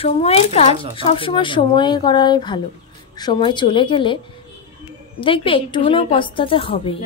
সময়ের কাজ সবসময় সময়ে করাই ভালো। সময় চলে গেলে দেখবে একটু হলেও পস্তাতে হবেই।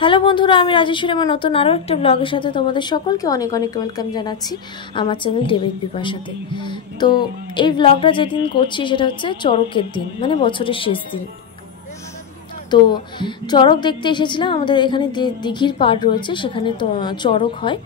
হ্যালো বন্ধুরা, আমি রাজেশ্বরী। আমার নতুন আরও একটা ব্লগের সাথে তোমাদের সকলকে অনেক অনেক ওয়েলকাম জানাচ্ছি আমার চ্যানেল ডেভিড বিপাশাতে। তো এই ব্লগটা যেদিন করছি সেটা হচ্ছে চড়কের দিন, মানে বছরের শেষ দিন। তো চড়ক দেখতে এসেছিলাম। আমাদের এখানে দিঘির পাড় রয়েছে, সেখানে তো চড়ক হয়।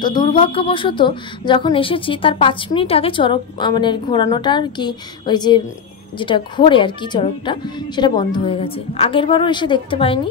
তো দুর্ভাগ্যবশত যখন এসেছি তার 5 মিনিট আগে চড়ক মানে ঘোরানোটা আর কি, ওই যেটা ঘোরে আর কি চড়কটা, সেটা বন্ধ হয়ে গেছে। আগেরবারও এসে দেখতে পাইনি,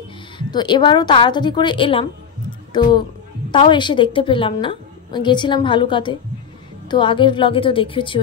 তো এবারও তাড়াতাড়ি করে এলাম, তো তাও এসে দেখতে পেলাম না। গেছিলাম ভালুকাতে, তো আগের ব্লগে তো দেখেছি।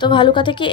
তো ভালুকা থেকে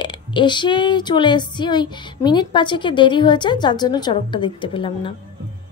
এসেই চলে এসেছি, ওই মিনিট 5 দেরি হয়েছে, যার জন্য চড়কটা দেখতে পেলাম না।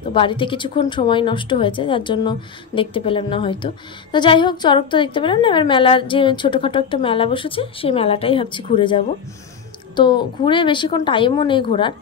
তো বাড়িতে কিছুক্ষণ সময় নষ্ট হয়েছে, যার জন্য দেখতে পেলাম না হয়তো। তো যাই হোক, চড়ক তো দেখতে পেলাম না। এবার মেলার যে ছোটোখাটো একটা মেলা বসেছে, সেই মেলাটাই ভাবছি ঘুরে যাব। তো ঘুরে বেশিক্ষণ টাইমও নেই ঘোরার।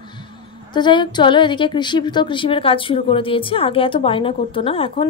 তো যাই হোক চলো, এদিকে কৃষিবের কাজ শুরু করে দিয়েছে। আগে এত বায়না করতো না, এখন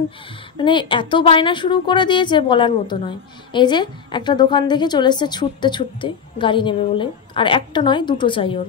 মানে এত বায়না শুরু করে দিয়েছে বলার মতো নয়। এই যে একটা দোকান দেখে চলে এসছে ছুটতে ছুটতে গাড়ি নেবে বলে, আর একটা নয়, দুটো চাই ওর।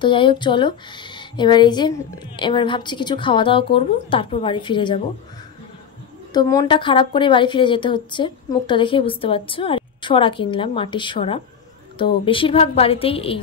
তো যাই হোক চলো, এবার ভাবছি কিছু খাওয়া দাওয়া করবো, তারপর বাড়ি ফিরে যাব। তো মনটা খারাপ করে বাড়ি ফিরে যেতে হচ্ছে, মুখটা দেখে বুঝতে পারছো। আর সরা কিনলাম, মাটির সরা। তো বেশিরভাগ বাড়িতেই এই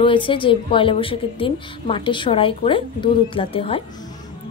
রয়েছে যে পয়লা বৈশাখের দিন মাটির সরাই করে দুধ উতলাতে হয়।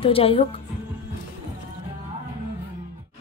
তো যাই হোক,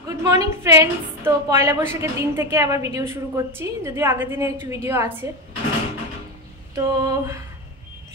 গুড মর্নিং ফ্রেন্ডস। তো পয়লা বৈশাখের দিন থেকে আবার ভিডিও শুরু করছি, যদিও আগের দিনের একটু ভিডিও আছে। তো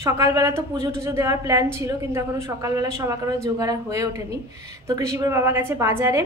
সকালবেলা তো পুজো টুজো দেওয়ার প্ল্যান ছিল, কিন্তু এখনও সকালবেলা সবার জোগাড় হয়ে ওঠেনি। তো কৃষিবের বাবা গেছে বাজারে,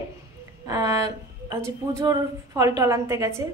আজ পুজোর ফল টল আনতে গেছে।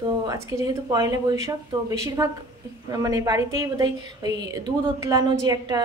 তো আজকে যেহেতু পয়লা বৈশাখ, তো বেশিরভাগ মানে বাড়িতেই বোধহয় ওই দুধ উতলানো যে একটা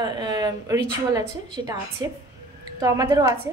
রিচুয়াল আছে, সেটা আছে। তো আমাদেরও আছে।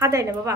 হাতাই না বাবা,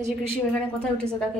এই যে কৃষি এখানে কোথায় উঠেছে দেখো,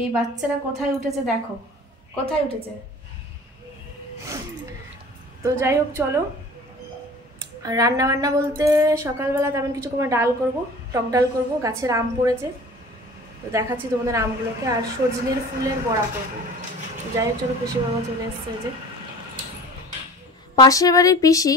এই বাচ্চাটা কোথায় উঠেছে দেখো, কোথায় উঠেছে। তো যাই হোক চলো, রান্না বান্না বলতে সকালবেলা তেমন কিছু কোনো ডাল করব, টক ডাল করব। গাছের আম পড়েছে, তো দেখাচ্ছি তোমাদের আমগুলোকে। আর সজনের ফুলের বড়া করবো। যাই হোক চলো, পিসি বাবা চলে এসছে। যে পাশের বাড়ির পিসি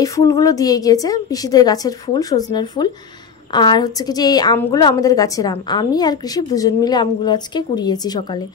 এই ফুলগুলো দিয়ে গিয়েছে, পিসিদের গাছের ফুল, সজনের ফুল। আর হচ্ছে কি যে এই আমগুলো আমাদের গাছের আম, আমি আর কৃষি দুজন মিলে আমগুলো আজকে কুড়িয়েছি সকালে।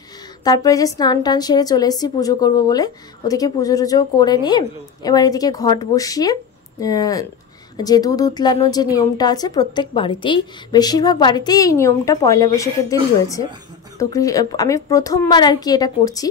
তারপরে যে স্নান টান সেরে চলে এসেছি পুজো করবো বলে। ওদিকে পুজো টুজো করে নিয়ে এবার এদিকে ঘট বসিয়ে যে দুধ উতলানোর যে নিয়মটা আছে প্রত্যেক বাড়িতেই, বেশিরভাগ বাড়িতেই এই নিয়মটা পয়লা বৈশাখের দিন রয়েছে। তো আমি প্রথমবার আর কি এটা করছি।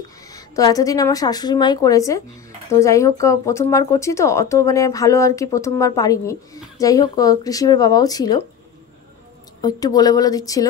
তো এতদিন আমার শাশুড়ি মাই করেছে। তো যাই হোক, প্রথমবার করছি, তো অত মানে ভালো আর কি প্রথমবার পারিনি। যাই হোক, কৃষিবের বাবাও ছিল, একটু বলে বলে দিচ্ছিল।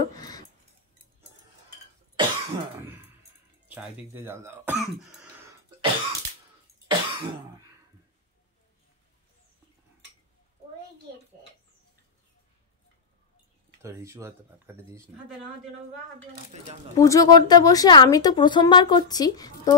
চারিদিক দিয়ে জাল দাও। পুজো করতে বসে আমি তো প্রথমবার করছি, তো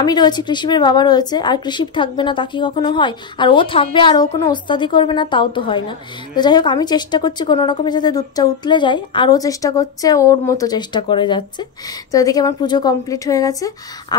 আমি রয়েছি, কৃষিবের বাবা রয়েছে, আর কৃষিব থাকবে না তা কি কখনো হয়? আর ও থাকবে আর ও কোনো ওস্তাদি করবে না, তাও তো হয় না। তো যাই হোক, আমি চেষ্টা করছি কোনো রকমে যাতে দুধটা উতলে যায়, আর ও চেষ্টা করছে, ওর মতো চেষ্টা করে যাচ্ছে। তো এদিকে আমার পুজো কমপ্লিট হয়ে গেছে।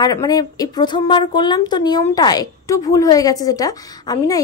আর মানে এই প্রথমবার করলাম, তো নিয়মটা একটু ভুল হয়ে গেছে। যেটা আমি না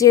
যে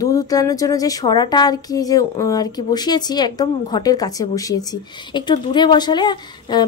দুধ উতলানোর জন্য যে সরাটা আর কি বসিয়েছি, একদম ঘটের কাছে বসিয়েছি। একটু দূরে বসালে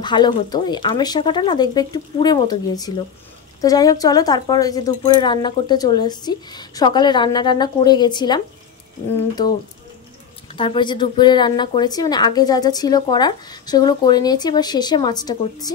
ভালো হতো। এই আমের শাখাটা না দেখবে একটু পুড়ে মতো গিয়েছিল। তো যাই হোক চলো, তারপর ওই যে দুপুরে রান্না করতে চলে এসেছি। সকালে রান্না করে গেছিলাম। তো তারপরে যে দুপুরে রান্না করেছি, মানে আগে যা যা ছিল করার সেগুলো করে নিয়েছি। এবার শেষে মাছটা করছি।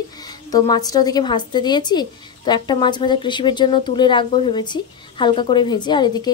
তো মাছটা ওদিকে ভাজতে দিয়েছি। তো একটা মাছ ভাজা কৃষিবের জন্য তুলে রাখবো ভেবেছি, হালকা করে ভেজে। আর এদিকে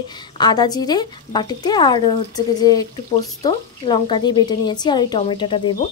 আদা জিরে বাটিতে, আর হচ্ছে কি যে একটু পোস্ত লঙ্কা দিয়ে বেটে নিয়েছি, আর ওই টমেটোটা দেবো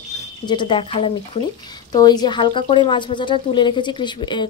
যেটা দেখালাম এক্ষুনি। তো ওই যে হালকা করে মাছ ভাজাটা তুলে রেখেছি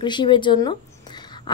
কৃষিবের জন্য।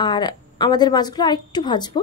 আর আমাদের মাছগুলো আরেকটু ভাজবো।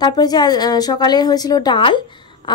তারপরে যে সকালে হয়েছিল ডাল।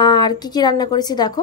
আর কি রান্না করেছি দেখো,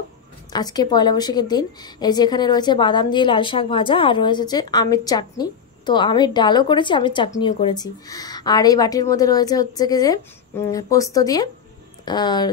আজকে পয়লা বৈশাখের দিন। এই যে এখানে রয়েছে বাদাম দিয়ে লাল শাক ভাজা, আর রয়েছে হচ্ছে আমের চাটনি। তো আমের ডালও করেছি, আমের চাটনিও করেছি। আর এই বাটির মধ্যে রয়েছে হচ্ছে কি যে পোস্ত দিয়ে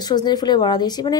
সজনের ফুলের বড়া দিয়েছি, মানে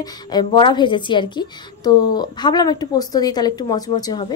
বড়া ভেজেছি আর কি। তো ভাবলাম একটু পোস্ত দিই, তাহলে একটু মচমচে হবে।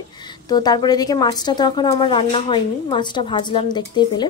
তো তারপরে এদিকে মাছটা তো এখনও আমার রান্না হয়নি, মাছটা ভাজলাম দেখতেই পেলে।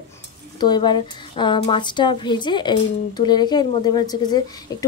তো এবার মাছটা ভেজে তুলে রেখে এর মধ্যে হচ্ছে যে একটু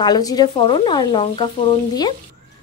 কালো জিরে ফোড়ন আর লঙ্কা ফোড়ন দিয়ে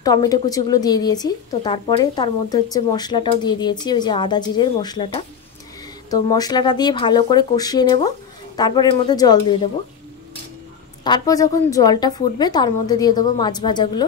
টমেটো কুচিগুলো দিয়ে দিয়েছি। তো তারপরে তার মধ্যে হচ্ছে মশলাটাও দিয়ে দিয়েছি, ওই যে আদা জিরের মশলাটা। তো মশলাটা দিয়ে ভালো করে কষিয়ে নেব, তারপর এর মধ্যে জল দিয়ে দেবো। তারপর যখন জলটা ফুটবে তার মধ্যে দিয়ে দেবো মাছ ভাজাগুলো।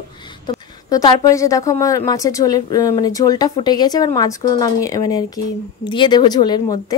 তো তারপরে যে দেখো আমার মাছের ঝোলের মানে ঝোলটা ফুটে গেছে, এবার মাছগুলো নামিয়ে মানে আর কি দিয়ে দেবো ঝোলের মধ্যে।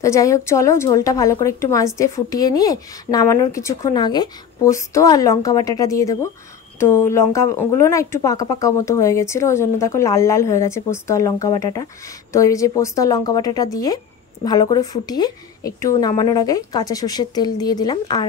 তো যাই হোক চলো, ঝোলটা ভালো করে একটু মাছ দিয়ে ফুটিয়ে নিয়ে নামানোর কিছুক্ষণ আগে পোস্ত আর লঙ্কা বাটাটা দিয়ে দেবো। তো লঙ্কাগুলো না একটু পাকা পাকা মতো হয়ে গেছিলো, ওই জন্য দেখো লাল লাল হয়ে গেছে পোস্ত আর লঙ্কা বাটাটা। তো এই যে পোস্ত আর লঙ্কা বাটাটা দিয়ে ভালো করে ফুটিয়ে একটু নামানোর আগে কাঁচা সর্ষের তেল দিয়ে দিলাম, আর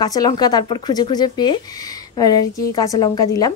কাঁচা লঙ্কা তারপর খুঁজে খুঁজে পেয়ে আর কি কাঁচা লঙ্কা দিলাম,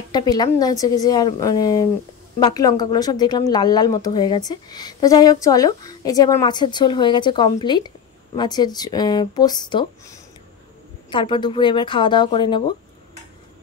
একটা পেলাম না হচ্ছে যে, আর মানে বাকি লঙ্কাগুলো সব দেখলাম লাল লাল মতো হয়ে গেছে। তো যাই হোক চলো, এই যে আমার মাছের ঝোল হয়ে গেছে কমপ্লিট, মাছের পোস্ত। তারপর দুপুরে এবার খাওয়া দাওয়া করে নেব।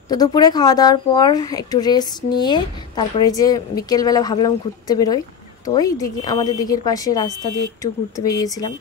তো দুপুরে খাওয়া দাওয়ার পর একটু রেস্ট নিয়ে তারপরে যে বিকেলবেলা ভাবলাম ঘুরতে বেরোই। তো ওই আমাদের দিঘির পাশে রাস্তা দিয়ে একটু ঘুরতে বেরিয়েছিলাম।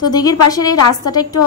তো দিঘির পাশের এই রাস্তাটা একটু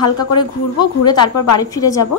হালকা করে ঘুরবো, ঘুরে তারপর বাড়ি ফিরে যাব।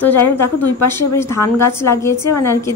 তো যাই হোক দেখো দুই পাশে বেশ ধান গাছ লাগিয়েছে, মানে আর কি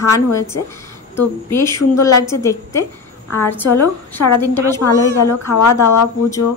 ধান হয়েছে, তো বেশ সুন্দর লাগছে দেখতে। আর চলো, সারাদিনটা বেশ ভালোই গেল, খাওয়া দাওয়া পুজো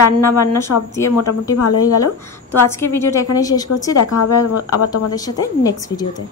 রান্না বান্না সব দিয়ে মোটামুটি ভালোই গেল। তো আজকে ভিডিওটা এখানেই শেষ করছি, দেখা হবে আবার তোমাদের সাথে নেক্সট ভিডিওতে।